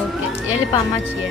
Okay எழுப்பா அம்மாச்சியே.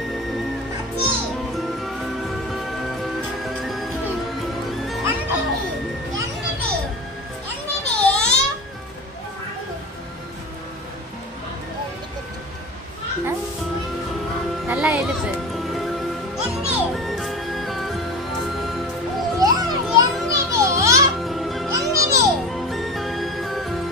நல்லா எழுப்பு.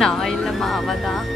நான் இல்லம்மா அவதான்.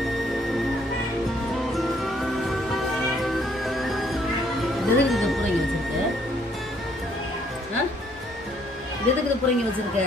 வச்சிருக்க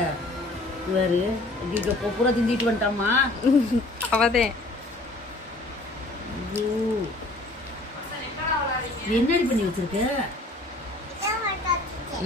பூரா திண்டிட்டு வந்துட்டாமா அவதே. என்னடி பண்ணி வச்சிருக்க?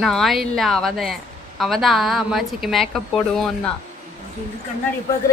நான் இல்ல அவதான். அவதான் அம்மாச்சிக்கு மேக்கப் போடுவோம்னா. கண்ணாடி பாக்குற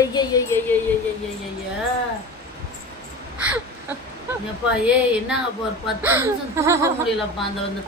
எப்பா ஏ என்னங்க இப்போ ஒரு 10 நிமிஷம் தூங்க முடியலப்பா. அந்த வந்து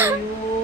ஐயோ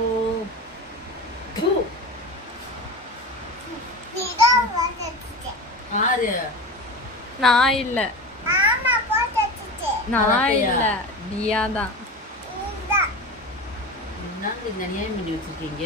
யாரு? நான் இல்ல நான் இல்ல தியா தான். என்னங்க இந்த அநியாயம் பண்ணி வச்சிருக்கீங்க?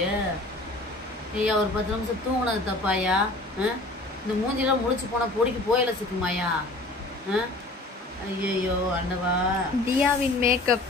ஐயா ஒரு 10 நிமிஷம் தூங்கினது தப்பாயா? இந்த மூஞ்சிலாம் முடிச்சு போனா பொடிக்கு போயில சிக்குமாயா? ஐயோ அண்டவா. தியாவின் மேக்கப்.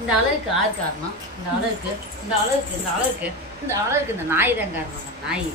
இந்த அளவுக்கு யார் காரணம்? இந்த அளவுக்கு இந்த அளவுக்கு இந்த அளவுக்கு இந்த அளவுக்கு இந்த நாய் தான் காரணம். நாய்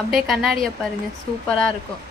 அப்படியே கண்ணாடிய பாருங்க, சூப்பரா இருக்கும்.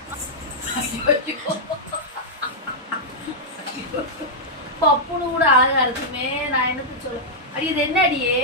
பப்புனு கூட அழகா இருக்குமே. நான் என்னது சொல்ல? அடி இது என்ன அடியே?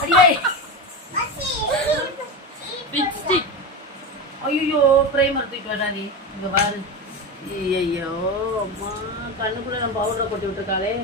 அடியே லிப்ஸ்டிக். ஐயோ பிரைமர் தூக்கிட்டு வரா நீ. இங்க பாரு. ஐயோ அம்மா கண்ணுக்குள்ள நம்ம பவுடரை கொட்டி விட்டுருக்காளே.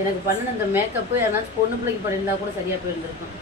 எனக்கு பண்ணின இந்த மேக்கப்பு யாராச்சும் பொண்ணு பிள்ளைக்கு பண்ணியிருந்தா கூட சரியா போயிருந்திருக்கும்.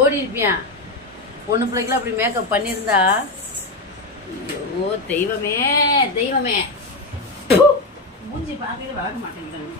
ஓடி இருப்பியா? பொண்ணு பிள்ளைக்குலாம் அப்படி மேக்கப் பண்ணியிருந்தா. ஐயோ தெய்வமே தெய்வமே. மூஞ்சி பார்க்கவே வளர்க்க மாட்டேங்கிறாங்க.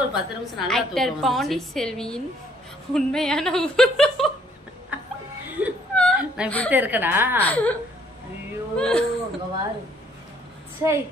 ஒரு 10 நிமிஷம் நல்லா ஆக்டர் பாண்டிச்செல்வியின் உண்மையான நான் இப்படித்தான் இருக்கடா. ஐயோ அங்க வாரு. சரி